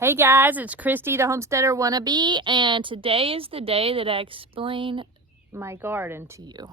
Hey guys, it's Christy the Homesteader Wannabe, and today is the day that I explain my garden to you.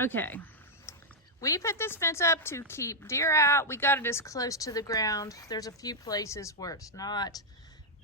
Okay, we put this fence up to keep deer out. We got it as close to the ground. There's a few places where it's not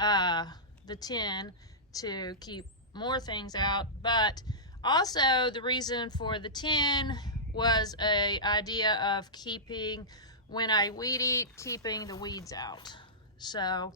the tin to keep more things out, but also the reason for the tin was a idea of keeping, when I weed eat, keeping the weeds out. So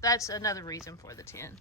that's another reason for the tin.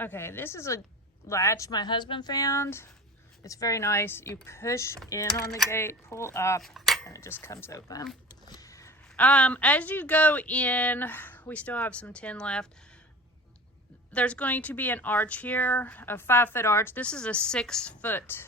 Okay, this is a latch my husband found. It's very nice. You push in on the gate, pull up, and it just comes open. As you go in, we still have some tin left. There's going to be an arch here, a 5-foot arch. This is a 6-foot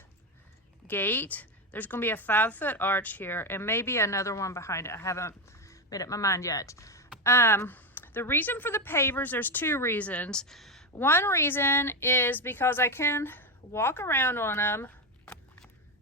gate. There's going to be a 5-foot arch here and maybe another one behind it. I haven't made up my mind yet. The reason for the pavers, there's two reasons. One reason is because I can walk around on them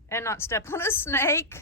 and not step on a snake,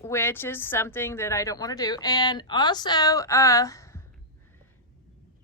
which is something that I don't want to do. And also,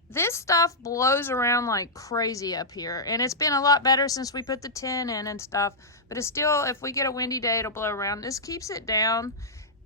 this stuff blows around like crazy up here, and it's been a lot better since we put the tin in and stuff, but it's still, if we get a windy day, it'll blow around. This keeps it down.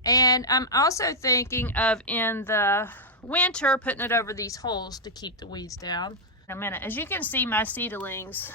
And I'm also thinking of, in the winter, putting it over these holes to keep the weeds down. In a minute, as you can see, my seedlings,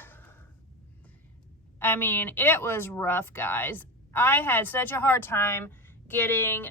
I mean, it was rough, guys. I had such a hard time getting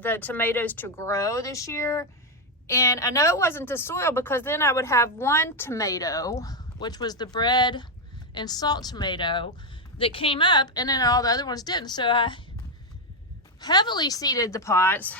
the tomatoes to grow this year. And I know it wasn't the soil, because then I would have one tomato, which was the bread and salt tomato, that came up, and then all the other ones didn't. So I heavily seeded the pots,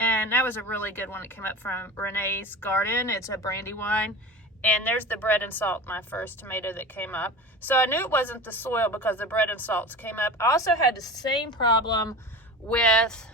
and that was a really good one that came up from Seuss Garden. It's a brandy wine, and there's the bread and salt, my first tomato that came up. So I knew it wasn't the soil because the bread and salts came up. I also had the same problem with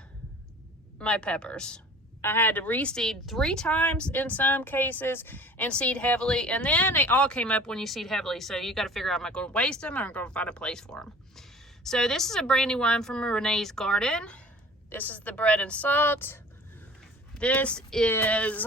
my peppers. I had to reseed 3 times in some cases and seed heavily, and then they all came up when you seed heavily. So you got to figure out, am I going to waste them, or am I going to find a place for them? So this is a brandy wine from Seuss Garden. This is the bread and salt. This is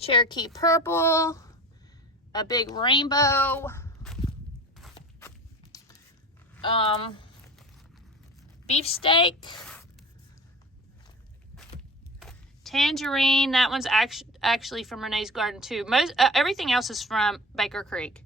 Cherokee purple, a big rainbow, beefsteak, tangerine. That one's actually from Seuss Garden too. Everything else is from Baker Creek.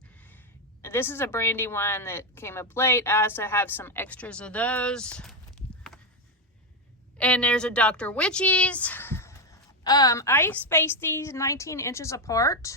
This is a brandy wine that came up late. I also have some extras of those. And there's a Dr. Witchy's. I spaced these 19 inches apart.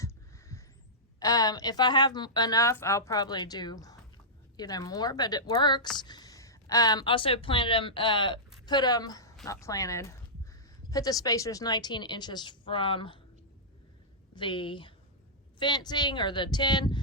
If I have enough, I'll probably do, more, but it works. Also planted them, put the spacers 19 inches from the fencing or the tin.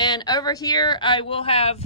And over here, I will have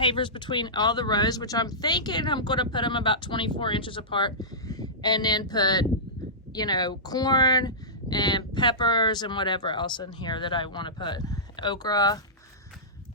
pavers between all the rows, which I'm thinking I'm going to put them about 24 inches apart, and then put, corn and peppers and whatever else in here that I want to put. Okra.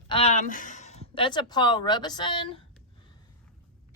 That's a Paul Robeson,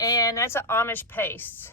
and that's an Amish paste.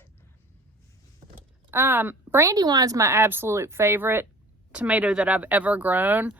Brandywine's my absolute favorite tomato that I've ever grown.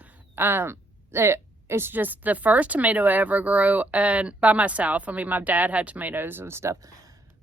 It's just the first tomato I ever grew, and by myself. I mean, my dad had tomatoes and stuff,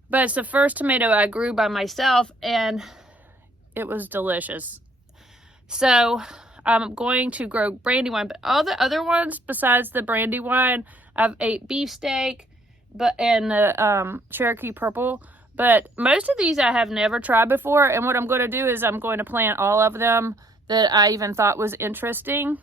but it's the first tomato I grew by myself, and it was delicious. So I'm going to grow Brandywine, but all the other ones besides the Brandywine, I've ate beefsteak, and the Cherokee purple. But most of these I have never tried before, and what I'm going to do is I'm going to plant all of them that I even thought was interesting.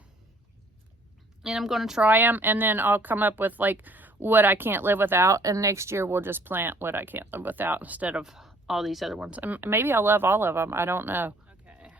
And I'm going to try them, and then I'll come up with like what I can't live without, and next year we'll just plant what I can't live without instead of all these other ones. And maybe I'll love all of them. I don't know. Okay,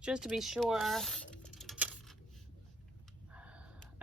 just to be sure,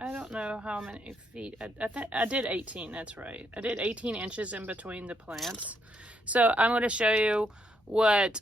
I don't know how many feet. I did 18. That's right. I did 18 inches in between the plants. So I'm going to show you what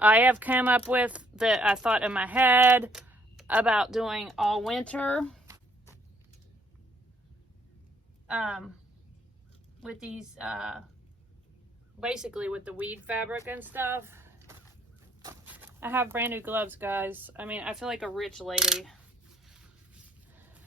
I have come up with that I thought in my head about doing all winter. With these basically with the weed fabric and stuff. I have brand new gloves, guys. I mean, I feel like a rich lady.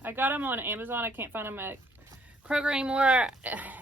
I got them on Amazon. I can't find them at Kroger anymore.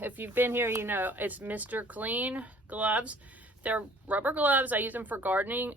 If you've been here, you know it's Mr. Clean gloves. They're rubber gloves. I use them for gardening.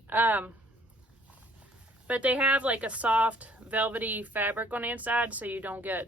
But they have like a soft velvety fabric on the inside so you don't get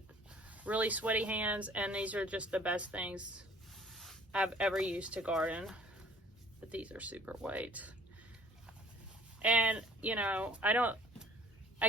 really sweaty hands. And these are just the best things I've ever used to garden. But these are super white. And, you know,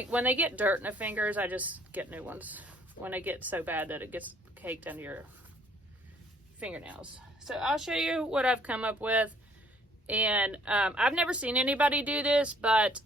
when they get dirt in the fingers, I just get new ones. When they get so bad that it gets caked under your fingernails. So I'll show you what I've come up with. And I've never seen anybody do this, but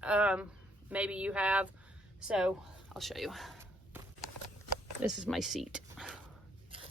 maybe you have. So I'll show you. This is my seat.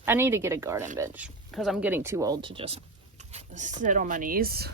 I need to get a garden bench because I'm getting too old to just sit on my knees.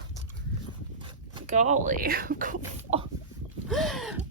Golly.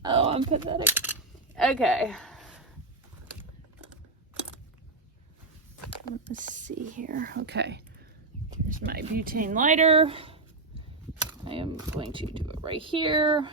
Oh, I'm pathetic. Okay. Let's see here. Okay. Here's my butane lighter. I am going to do it right here.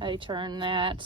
I turn that.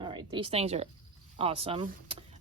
All right, these things are awesome.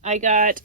I got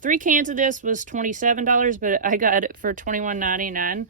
3 cans of this was $27, but I got it for $21.99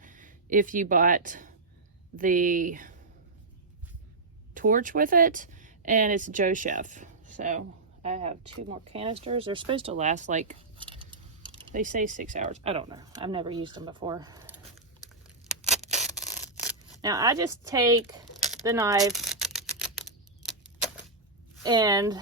if you bought the torch with it, and it's Joe Chef. So I have 2 more canisters. They're supposed to last like, they say 6 hours. I don't know. I've never used them before. Now I just take the knife and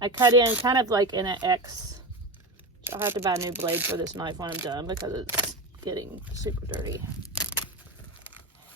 I cut in kind of like in an X. I'll have to buy a new blade for this knife when I'm done because it's getting super dirty.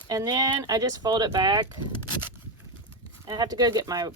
And then I just fold it back. And I have to go get I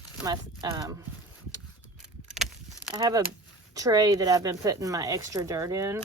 have a tray that I've been putting my extra dirt in.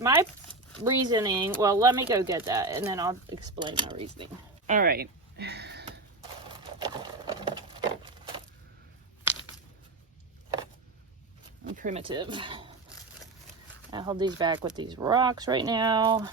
My reasoning, well, let me go get that and then I'll explain my reasoning. All right. I'm primitive. I hold these back with these rocks right now.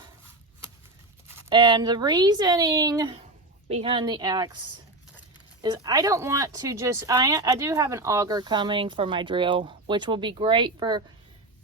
And the reasoning behind the X is I don't want to just, I do have an auger coming for my drill, which will be great for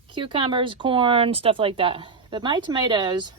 cucumbers, corn, stuff like that. But my tomatoes,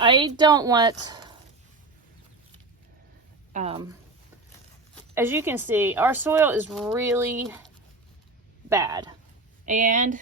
I don't want, as you can see, our soil is really bad. And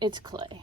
it's clay.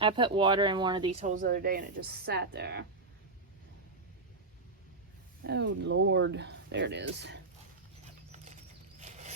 I put water in one of these holes the other day and it just sat there. Oh Lord, there it is.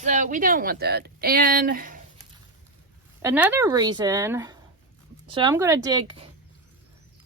So we don't want that. And another reason, so I'm going to dig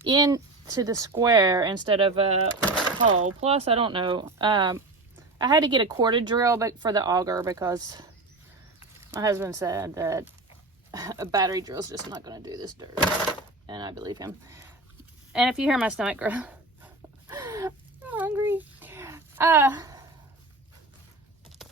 into the square instead of a hole. Plus, I don't know. I had to get a corded drill for the auger because my husband said that a battery drill is just not going to do this dirt. And I believe him. And if you hear my stomach growl, I'm hungry.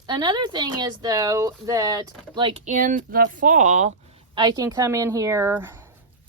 Another thing is, though, that like in the fall, I can come in here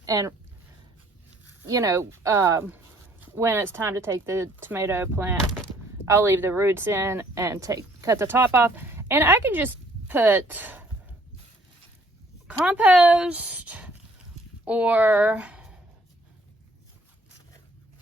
and, you know, when it's time to take the tomato plant, I'll leave the roots in and cut the top off. And I can just put compost or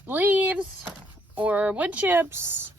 leaves or wood chips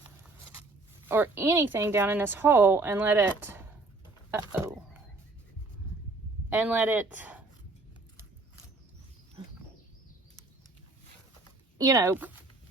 or anything down in this hole and let it, and let it, you know,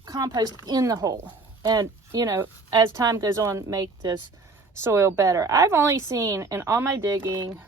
compost in the hole. And, you know, as time goes on, make this soil better. I've only seen in all my digging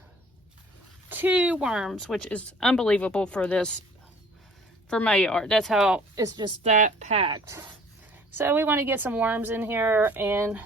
2 worms, which is unbelievable for my yard. That's how it's just that packed. So we want to get some worms in here and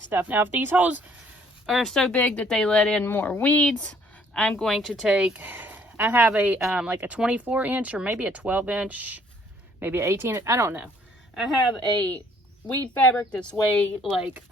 stuff. Now, if these holes are so big that they let in more weeds, I'm going to take, I have a like a 24 inch or maybe a 12 inch, maybe 18, I don't know. I have a weed fabric that's way, like,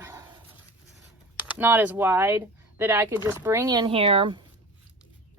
not as wide, that I could just bring in here,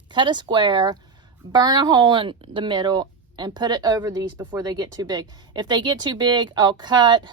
cut a square, burn a hole in the middle, and put it over these before they get too big. If they get too big, I'll cut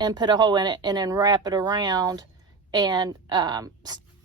and put a hole in it and then wrap it around and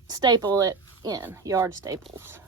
staple it in, yard staples.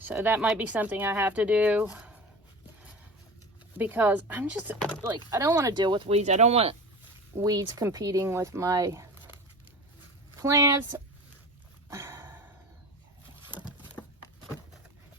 So that might be something I have to do, because I'm just, like, I don't want to deal with weeds. I don't want weeds competing with my plants.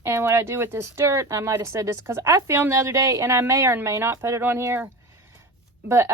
And what I do with this dirt, I might have said this because I filmed the other day, and I may or may not put it on here, but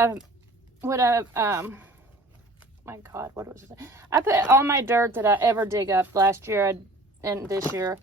my God, what was it? I put all my dirt that I ever dig up last year and this year,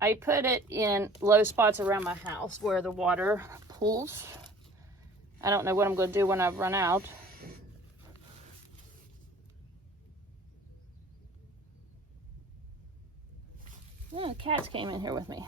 I put it in low spots around my house where the water pools. I don't know what I'm going to do when I've run out. Oh, the cats came in here with me.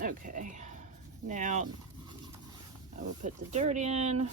Okay, now I will put the dirt in.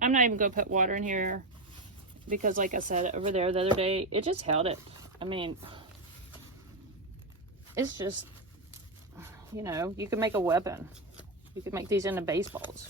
I'm not even going to put water in here because, like I said over there the other day, it just held it. I mean, it's just, you know, you can make a weapon. You could make these into baseballs.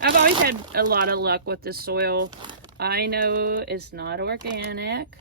I've always had a lot of luck with this soil. I know it's not organic,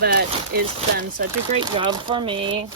but it's done such a great job for me.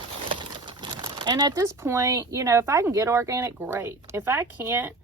And at this point, you know, if I can get organic, great. If I can't,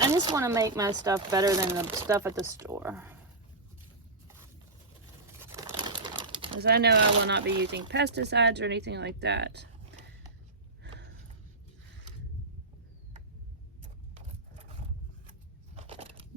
I just want to make my stuff better than the stuff at the store. Because I know I will not be using pesticides or anything like that.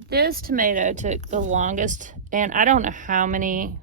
This tomato took the longest, and I don't know how many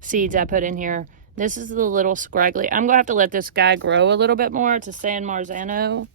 seeds I put in here. This is the little scraggly. I'm going to have to let this guy grow a little bit more. It's a San Marzano.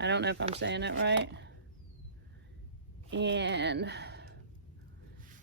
I don't know if I'm saying it right. And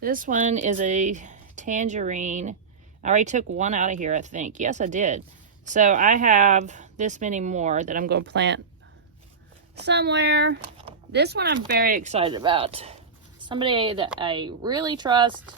this one is a tangerine. I already took one out of here, I think. Yes, I did. So I have this many more that I'm going to plant somewhere. This one I'm very excited about. Somebody that I really trust.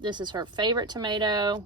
This is her favorite tomato,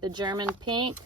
the German pink.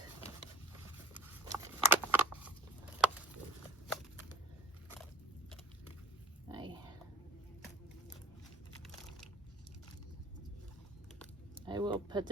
I will put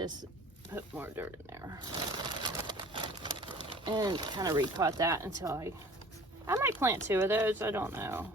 more dirt in there. And kind of repot that until I might plant 2 of those, I don't know.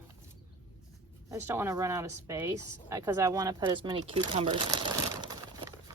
I just don't want to run out of space because I want to put as many cucumbers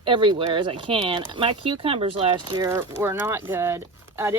everywhere as I can. My cucumbers last year were not good. I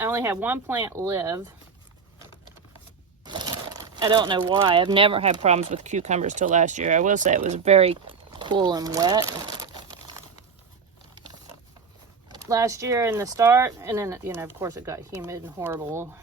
only had 1 plant live. I don't know why. I've never had problems with cucumbers till last year. I will say it was very cool and wet last year in the start, and then, you know, of course it got humid and horrible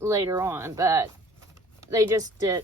later on, but they they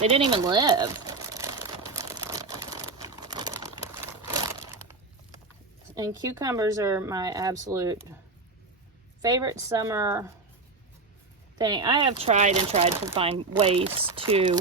didn't even live. And cucumbers are my absolute favorite summer thing. I have tried to find ways to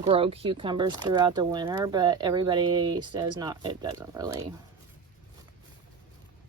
grow cucumbers throughout the winter, but everybody says it doesn't really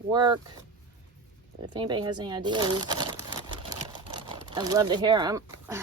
work. But if anybody has any ideas, I'd love to hear them. Okay.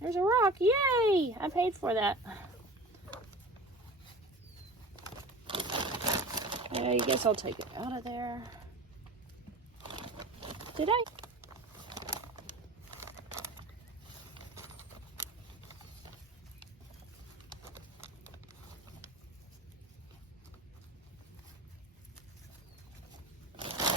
There's a rock. Yay! I paid for that. Yeah, I guess I'll take it out of there. Did I?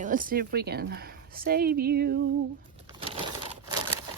Let's see if we can save you.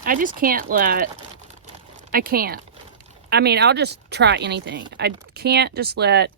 I just can't I mean, I'll just try anything. I can't just let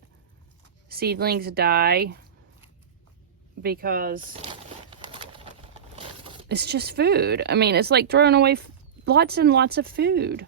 seedlings die because it's just food. I mean, it's like throwing away lots and lots of food.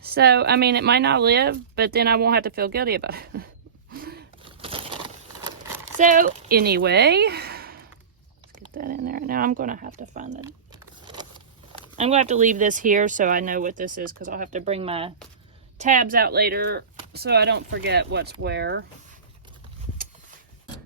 So, I mean, it might not live, but then I won't have to feel guilty about it. So, anyway, let's get that in there. Now I'm going to have to find it. I'm going to have to leave this here so I know what this is, because I'll have to bring my tabs out later so I don't forget what's where.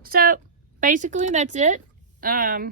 So, basically, that's it. I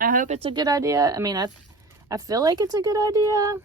hope it's a good idea. I mean, I feel like it's a good idea,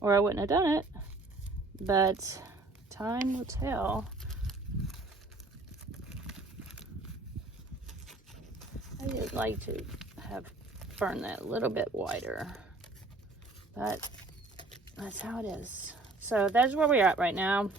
or I wouldn't have done it, but time will tell. I would like to have burned that a little bit wider, but that's how it is. So that's where we're at right now.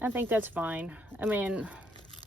I think that's fine. I mean,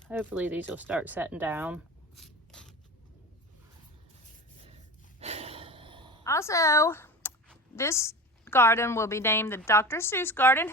hopefully these will start setting down. Also, this garden will be named the Dr. Seuss Garden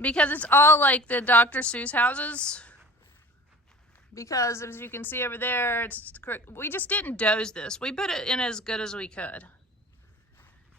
because it's all like the Dr. Seuss houses. Because as you can see over there, we just didn't doze this. We put it in as good as we could.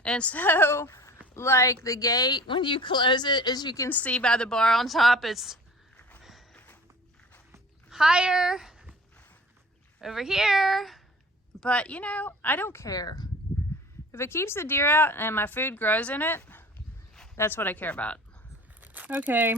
And so, like the gate, when you close it, as you can see by the bar on top, it's higher over here. But, you know, I don't care. If it keeps the deer out and my food grows in it, that's what I care about. Okay,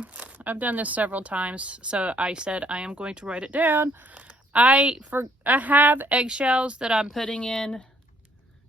I've done this several times, so I said I am going to write it down. I have eggshells that I'm putting in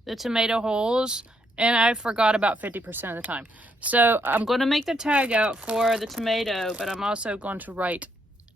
the tomato holes, and I forgot about 50% of the time. So I'm going to make the tag out for the tomato, but I'm also going to write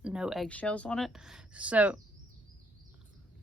no eggshells on it, so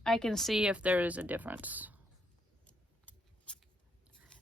I can see if there is a difference.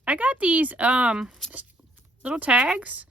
I got these little tags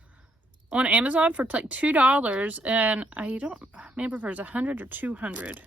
on Amazon for like $2, and I don't remember if it was 100 or 200,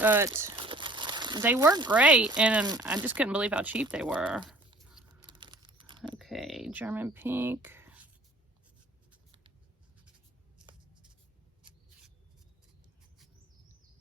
but they work great, and I just couldn't believe how cheap they were. Okay, German pink.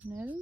No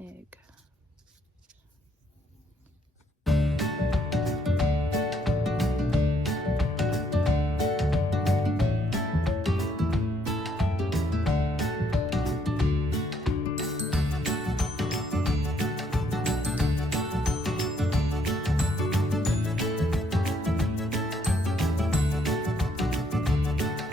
egg.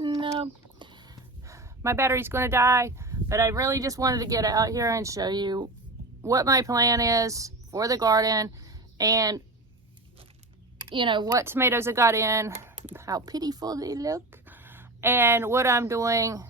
No, my battery's going to die, but I really just wanted to get out here and show you what my plan is for the garden, and you know what tomatoes I got in, how pitiful they look, and what I'm doing,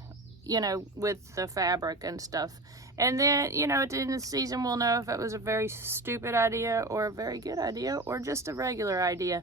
you know, with the fabric and stuff. And then, you know, at the end of the season, we'll know if it was a very stupid idea or a very good idea or just a regular idea.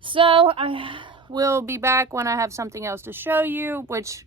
So I will be back when I have something else to show you, which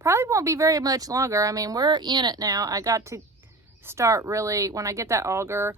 probably won't be very much longer. I mean, we're in it now. I got to start really, when I get that auger,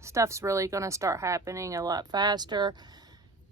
stuff's really going to start happening a lot faster.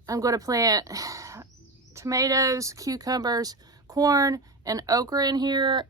I'm going to plant tomatoes, cucumbers, corn, and okra in here,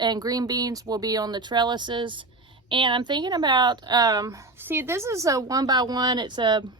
and green beans will be on the trellises. And I'm thinking about, see, this is a 1x1.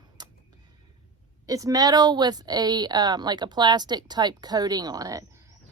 It's metal with a like a plastic type coating on it,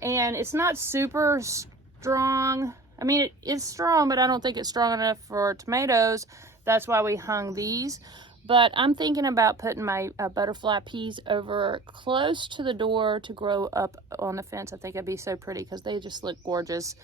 and it's not super strong. I mean, it's strong, but I don't think it's strong enough for tomatoes. That's why we hung these. But I'm thinking about putting my butterfly peas over close to the door to grow up on the fence. I think it'd be so pretty because they just look gorgeous.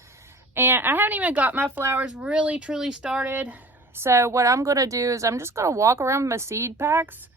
And I haven't even got my flowers really truly started. So what I'm going to do is I'm just going to walk around with my seed packs,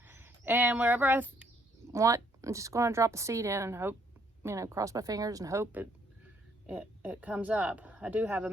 and wherever I want, I'm just going to drop a seed in and hope, you know, cross my fingers and hope it comes up. I do have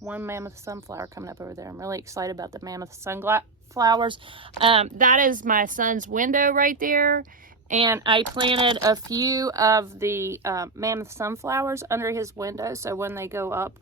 one mammoth sunflower coming up over there. I'm really excited about the mammoth sunflowers. That is my son's window right there, And I planted a few of the mammoth sunflowers under his window, so when they go up,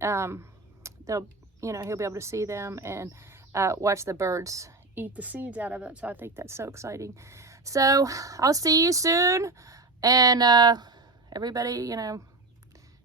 they'll, you know, he'll be able to see them and watch the birds eat the seeds out of it. So I think that's so exciting. So I'll see you soon, and everybody, you know,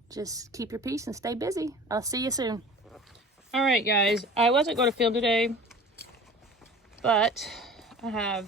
just keep your peace and stay busy. I'll see you soon. All right, guys, I wasn't going to film today, but I have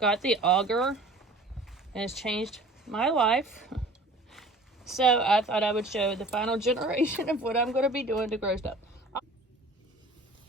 got the auger, and it's changed my life. So I thought I would show the final generation of what I'm going to be doing to grow stuff.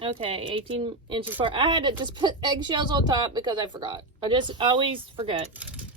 Okay, 18 inches apart. I had to just put eggshells on top because I forgot. I just always forget.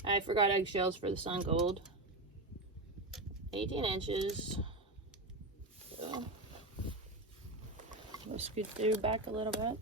I forgot eggshells for the sun gold. 18 inches. So, we'll scoot through back a little bit.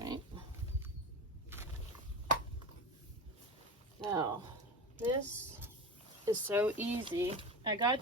Right. Now, this is so easy. I got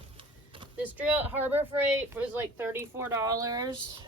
this drill at Harbor Freight. It was like $34.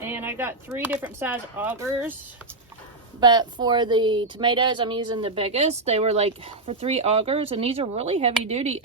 And I got 3 different size augers. But for the tomatoes, I'm using the biggest. They were like for 3 augers, and these are really heavy duty.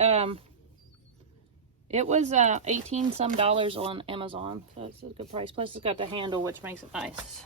It was 18 some dollars on Amazon, so it's a good price. Plus, it's got the handle, which makes it nice.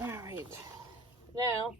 All right. Now,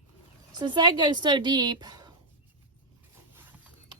since that goes so deep,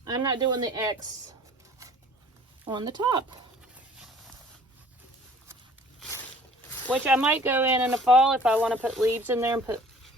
I'm not doing the X on the top, which I might go in the fall if I want to put leaves in there and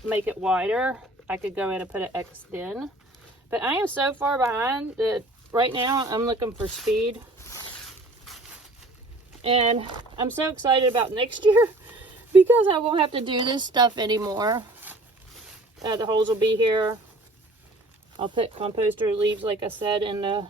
make it wider. I could go in and put an X in, but I am so far behind that right now I'm looking for speed, and I'm so excited about next year because I won't have to do this stuff anymore. The holes will be here. I'll put composter leaves, like I said, in the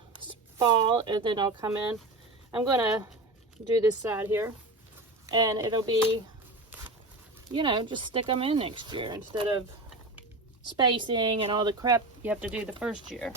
fall, and then I'll come in. I'm gonna do this side here, and it'll be, you know, just stick them in next year instead of spacing and all the crap you have to do the first year.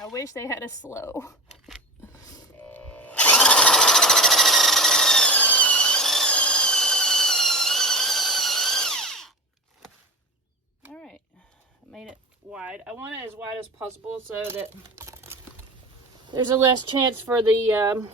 I wish they had a slow. Made it wide. I want it as wide as possible so that there's a less chance for the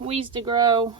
weeds to grow.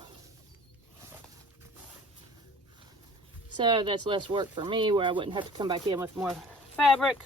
So that's less work for me, where I wouldn't have to come back in with more fabric.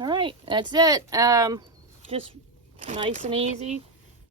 All right, that's it. Just nice and easy.